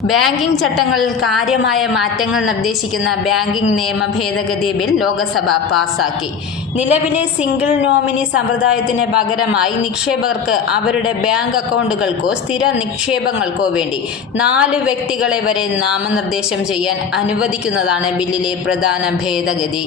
Banking ചട്ടങ്ങളിൽ കാര്യമായ മാറ്റങ്ങൾ നിർദ്ദേശിക്കുന്ന ബാങ്കിംഗ് നിയമ ഭേദഗതി ബിൽ ലോക്സഭ പാസാക്കി. നിലവിലെ സിംഗിൾ നോമിനി സമ്പ്രദായത്തിന് പകരമായി നിക്ഷേപകർക്ക് അവരുടെ ബാങ്ക് അക്കൗണ്ടുകൾക്കോ സ്ഥിര നിക്ഷേപങ്ങൾക്കോ വേണ്ടി 4 വ്യക്തികളെ വരെ നാമനിർദ്ദേശം ചെയ്യാൻ അനുവദിക്കുന്നതാണ് ബില്ലിലെ പ്രധാന ഭേദഗതി.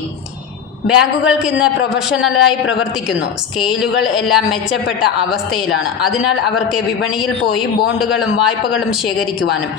ബാങ്കുകൾക്ക് ഇന്ന് പ്രൊഫഷണലായി പ്രവർത്തിക്കുന്നു. സ്കെയിലുകൾ എല്ലാം മെച്ചപ്പെട്ട അവസ്ഥയിലാണ്. അതിനാൽ അവർക്ക് വിപണിയിൽ പോയി ബോണ്ടുകളും വായ്പകളും ശേഖരിക്കുവാനും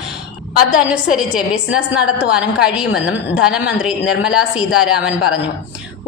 അതനുസരിച്ച് ബിസിനസ് നടത്തുവാനും കഴിയുമെന്നും ധനമന്ത്രി നിർമ്മല സീതാരാമൻ പറഞ്ഞു.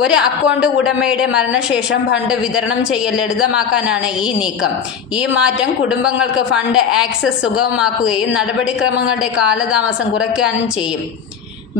ഒരു അക്കൗണ്ട് ഉടമയുടെ മരണശേഷം ഫണ്ട് വിതരണം ചെയ്യൽ ലളിതമാക്കാനാണ് ഈ നീക്കം. ഈ മാറ്റം കുടുംബങ്ങൾക്ക് ഫണ്ട് ആക്സസ് സുഗമമാക്കുകയും നടപടിക്രമങ്ങളുടെ കാലതാമസം കുറയ്ക്കാനും ചെയ്യും.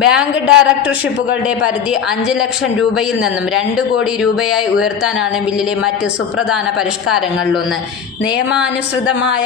ബാങ്ക് ഡയറക്ടർഷിപ്പുകളുടെ പരിധി 5 ലക്ഷം രൂപയിൽ നിന്നും 2 കോടി രൂപയായി ഉയർത്താനാണ് ബില്ലിലെ മറ്റ് സുപ്രധാന പരിഷ്കാരങ്ങളിലൊന്ന്. നിയമാനുസൃതമായ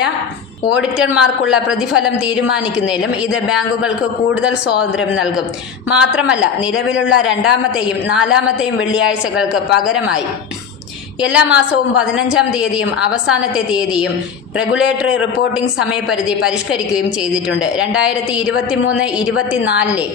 ഓഡിറ്റർമാർക്കുള്ള പ്രതിഫലം തീരുമാനിക്കുന്നതിലും ഇത് ബാങ്കുകൾക്ക് കൂടുതൽ സ്വാതന്ത്ര്യം നൽകും. മാത്രമല്ല, നിലവിലുള്ള 2ാമത്തെയും 4ാമത്തെയും വെള്ളിയാഴ്ചകൾക്ക് പകരമായി എല്ലാ മാസവും 15-ാം തീയതിയും അവസാനത്തെ തീയതിയും റെഗുലേറ്ററി റിപ്പോർട്ടിംഗ് സമയപരിധി പരിഷ്കരിക്കുകയും ചെയ്തിട്ടുണ്ട്. 2023-24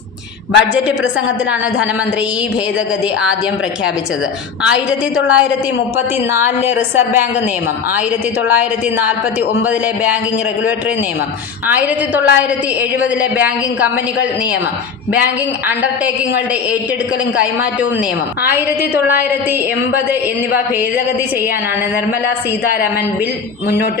ബഡ്ജറ്റ് പ്രസംഗത്തിലാണ് ധനമന്ത്രി ഈ ഭേദഗതി ആദ്യം പ്രഖ്യാപിച്ചത്. 1934 റിസർവ് ബാങ്ക് നിയമം, 1949 ബാങ്കിംഗ് റെഗുലേറ്ററി നിയമം, 1970 ബാങ്കിംഗ് കമ്പനികൾ നിയമം, ബാങ്കിംഗ് അണ്ടർടേക്കിങ്ങുകളുടെ ഏറ്റെടുക്കലും കൈമാറ്റവും നിയമം, 1980 എന്നിവ ഭേദഗതി ചെയ്യാനാണ് നിർമ്മല സീതാരാമൻ ബിൽ മുന്നോട്ട്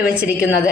വച്ചിരിക്കുന്നത്.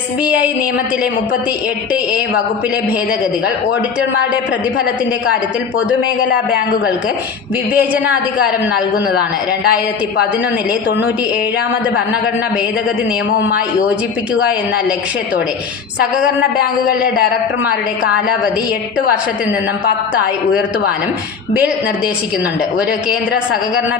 SBI നിയമത്തിലെ 38A വകുപ്പിലെ ഭേദഗതികൾ ഓഡിറ്റർമാരുടെ പ്രതിഫലത്തിന്റെ കാര്യത്തിൽ പൊതുമേഖലാ ബാങ്കുകൾക്ക് വിവേചനാധികാരം നൽകുന്നതാണ്. 2011 97ാമത് ഭരണഘടനാ ഭേദഗതി നിയമവുമായി യോജിപ്പിക്കുക എന്ന ലക്ഷ്യത്തോടെ സഹകരണ ബാങ്കുകളിലെ ഡയറക്ടർമാരുടെ കാലാവധി 8 വർഷത്തിൽ നിന്നും 10 ആയി ഉയർത്തുവാനും ബിൽ നിർദ്ദേശിക്കുന്നുണ്ട്. ഒരു കേന്ദ്ര സഹകരണ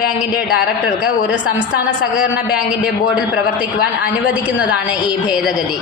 ബാങ്കിന്റെ ഡയറക്ടർക്ക് ഒരു സംസ്ഥാന സഹകരണ ബാങ്കിന്റെ ബോർഡിൽ പ്രവർത്തിക്കുവാൻ അനുവദിക്കുന്നതാണ് ഈ ഭേദഗതി.